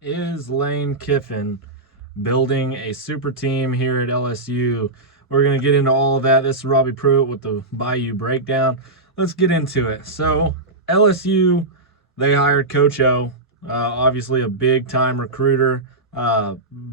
Is Lane Kiffin building a super team here at LSU? We're going to get into all of that. This is Robbie Pruitt with the Bayou Breakdown. Let's get into it. So, LSU, they hired Coach O, obviously a big-time recruiter,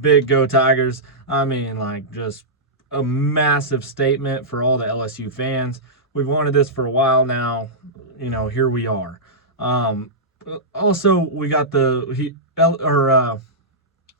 big Go Tigers. I mean, like, just a massive statement for all the LSU fans. We've wanted this for a while now. Here we are. Also, we got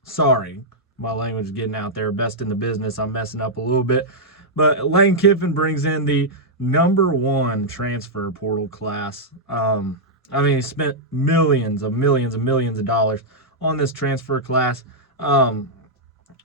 sorry, my language is getting out there. Best in the business. I'm messing up a little bit. But Lane Kiffin brings in the number one transfer portal class. He spent millions of dollars on this transfer class.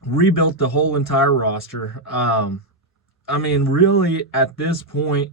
Rebuilt the whole entire roster. Really, at this point,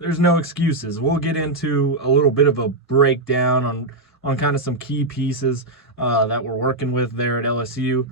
there's no excuses. We'll get into a little bit of a breakdown on kind of some key pieces that we're working with there at LSU.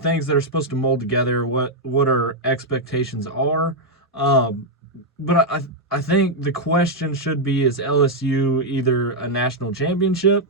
Things that are supposed to mold together, what our expectations are. But I think the question should be, is LSU either a national championship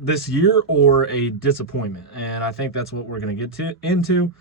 this year or a disappointment? And I think that's what we're going to get into.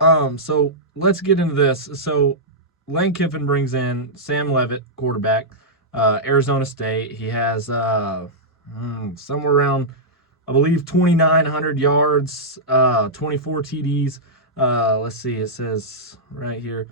So let's get into this. So Lane Kiffin brings in Sam Leavitt, quarterback, Arizona State. He has somewhere around, I believe, 2,900 yards, 24 TDs. Let's see, it says right here.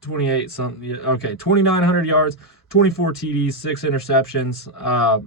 28 something. Okay, 2,900 yards, 24 TDs, 6 interceptions.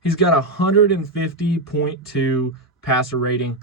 He's got a 150.2 passer rating.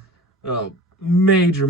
Major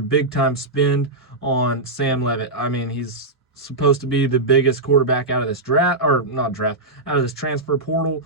big time spend on Sam Leavitt. He's supposed to be the biggest quarterback out of this out of this transfer portal.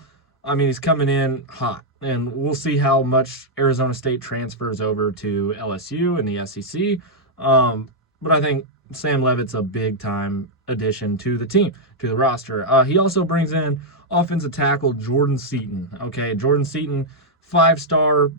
He's coming in hot, and we'll see how much Arizona State transfers over to LSU and the SEC. But I think Sam Leavitt's a big time addition to the team, to the roster. He also brings in offensive tackle Jordan Seaton. Okay, Jordan Seaton, 5-star,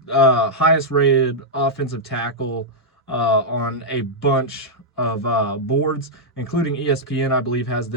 highest rated offensive tackle on a bunch of boards, including ESPN. I believe has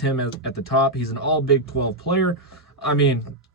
him at the top. He's an all Big 12 player.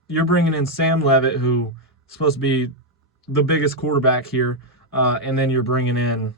You're bringing in Sam Leavitt, who is supposed to be the biggest quarterback here, and then you're bringing in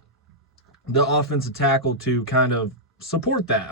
the offensive tackle to kind of support that.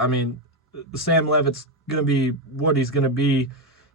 Sam Leavitt's going to be what he's going to be,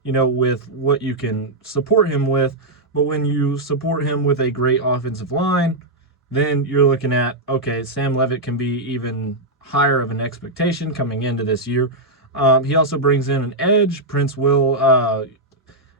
with what you can support him with. But when you support him with a great offensive line, then you're looking at, okay, Sam Leavitt can be even higher of an expectation coming into this year. He also brings in an edge, Prince Will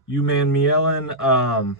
Umanmielen.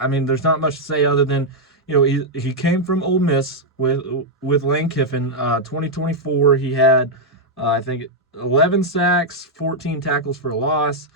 There's not much to say other than, he came from Ole Miss with Lane Kiffin. 2024, he had, 11 sacks, 14 tackles for loss.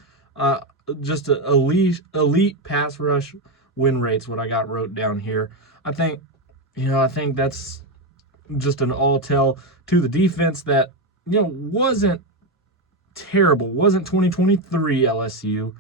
Just an elite pass rush win rates, what I got wrote down here. I think that's just an all tell to the defense that, wasn't terrible. Wasn't 2023 LSU.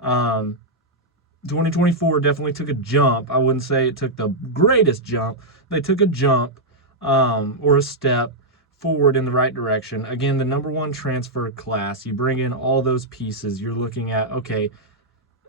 2024 definitely took a jump. I wouldn't say it took the greatest jump. They took a jump or a step forward in the right direction. Again, the number one transfer class. You bring in all those pieces. You're looking at, okay,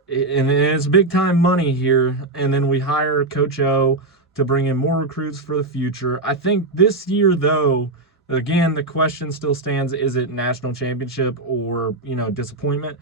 and it's big time money here. And then we hire Coach O to bring in more recruits for the future. I think this year, though, again, the question still stands: is it national championship or disappointment?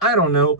I don't know.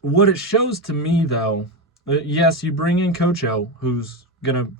What it shows to me, though, yes, you bring in Coach O, who's going to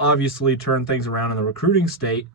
obviously turn things around in the recruiting state,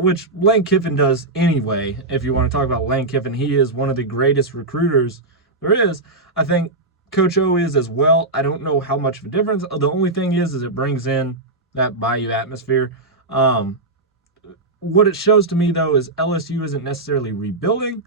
which Lane Kiffin does anyway. If you want to talk about Lane Kiffin, he is one of the greatest recruiters there is. I think Coach O is as well. I don't know how much of a difference. The only thing is it brings in that Bayou atmosphere. What it shows to me, though, is LSU isn't necessarily rebuilding.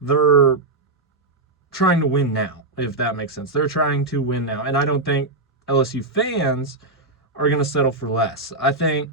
They're trying to win now, if that makes sense. They're trying to win now. And I don't think LSU fans are going to settle for less. I think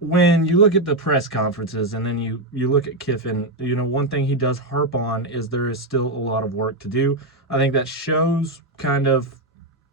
when you look at the press conferences and then you look at Kiffin, one thing he does harp on is there is still a lot of work to do. I think that shows kind of,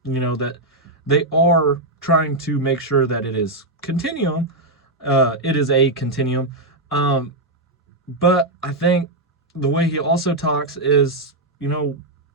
that they are trying to make sure that it is continuum. It is a continuum. But I think the way he also talks is,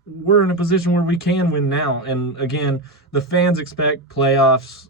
we're in a position where we can win now. And again, the fans expect playoffs.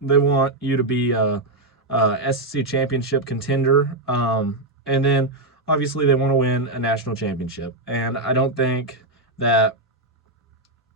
They want you to be a SEC championship contender. And then obviously they want to win a national championship. And I don't think that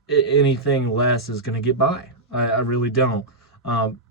anything less is going to get by. I really don't.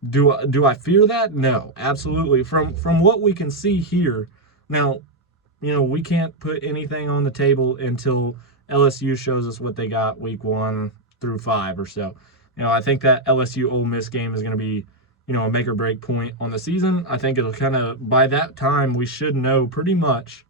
Do I fear that? No, absolutely. From what we can see here, now, we can't put anything on the table until LSU shows us what they got week 1 through 5 or so. I think that LSU Ole Miss game is going to be, a make or break point on the season. I think it'll kind of, by that time, we should know pretty much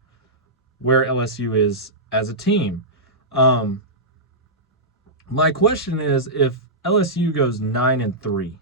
where LSU is as a team. My question is, if LSU goes 9-3,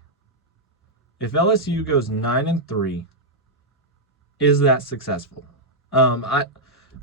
is that successful?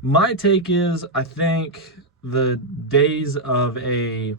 My take is, I think the days of a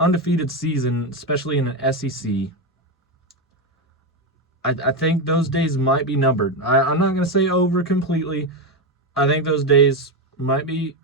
undefeated season, especially in an SEC, I think those days might be numbered. I'm not going to say over completely. I think those days might be,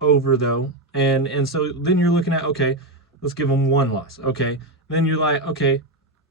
over though. And so then you're looking at, okay, let's give them one loss. Okay. Then you're like, okay,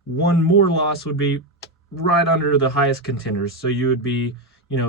one more loss would be right under the highest contenders. So you would be,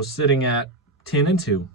sitting at 10-2.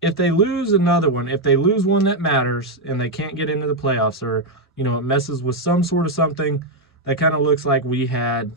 If they lose another one, if they lose one that matters and they can't get into the playoffs, or, it messes with some sort of something that kind of looks like we had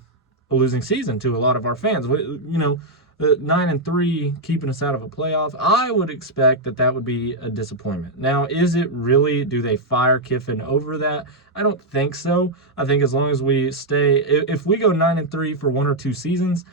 a losing season to a lot of our fans, the 9-3 keeping us out of a playoff, I would expect that would be a disappointment. Now, is it really, do they fire Kiffin over that? I don't think so. I think as long as we stay, if we go 9-3 for 1 or 2 seasons,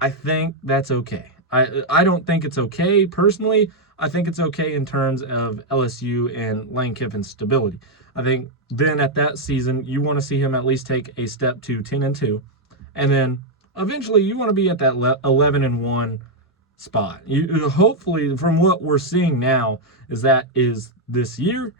I think that's okay. I don't think it's okay personally. I think it's okay in terms of LSU and Lane Kiffin's stability. I think then at that season, you want to see him at least take a step to 10-2. And then eventually you want to be at that 11-1 spot. You hopefully, from what we're seeing now, is this year.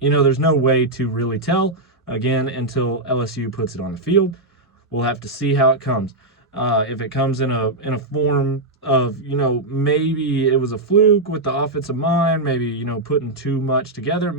There's no way to really tell, again, until LSU puts it on the field. We'll have to see how it comes. If it comes in a form of, maybe it was a fluke with the offensive mind, maybe, putting too much together,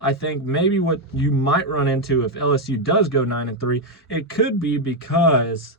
I think maybe what you might run into if LSU does go 9-3, it could be because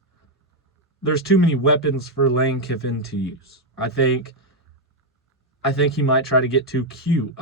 there's too many weapons for Lane Kiffin to use. I think he might try to get too cute.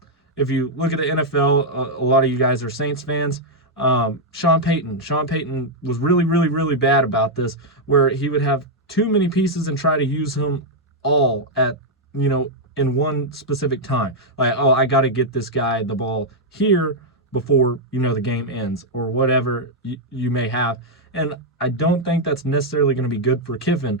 If you look at the NFL, a lot of you guys are Saints fans. Sean Payton was really, really, really bad about this, where he would have too many pieces and try to use them all at, in one specific time. Like, oh, I got to get this guy the ball here before, the game ends, or whatever you may have. And I don't think that's necessarily going to be good for Kiffin.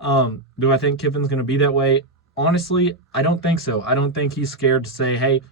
Do I think Kiffin's going to be that way? Honestly, I don't think so. I don't think he's scared to say, hey,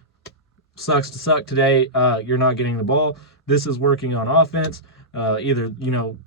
sucks to suck today. You're not getting the ball. This is working on offense. Either,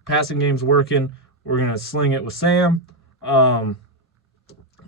passing game's working. We're going to sling it with Sam.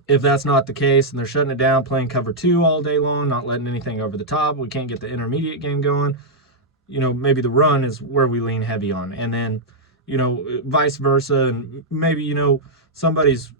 If that's not the case and they're shutting it down, playing cover 2 all day long, not letting anything over the top, we can't get the intermediate game going, maybe the run is where we lean heavy on. And then, vice versa. And maybe, somebody's,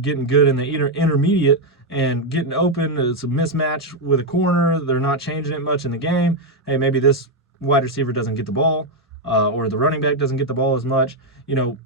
getting good in the intermediate and getting open. It's a mismatch with a corner. They're not changing it much in the game. Hey, maybe this wide receiver doesn't get the ball, or the running back doesn't get the ball as much. You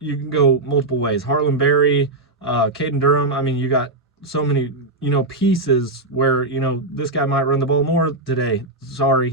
can go multiple ways. Harlan Berry, Caden Durham. I mean, you got so many, pieces where, this guy might run the ball more today. Sorry,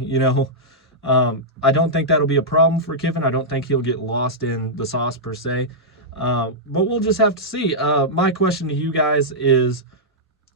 I don't think that'll be a problem for Kiffin. I don't think he'll get lost in the sauce per se. But we'll just have to see. My question to you guys is,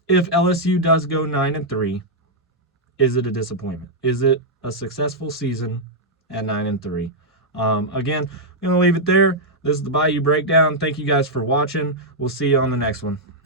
if LSU does go 9-3, is it a disappointment? Is it a successful season at 9-3? Again, I'm going to leave it there. This is the Bayou Breakdown. Thank you guys for watching. We'll see you on the next one.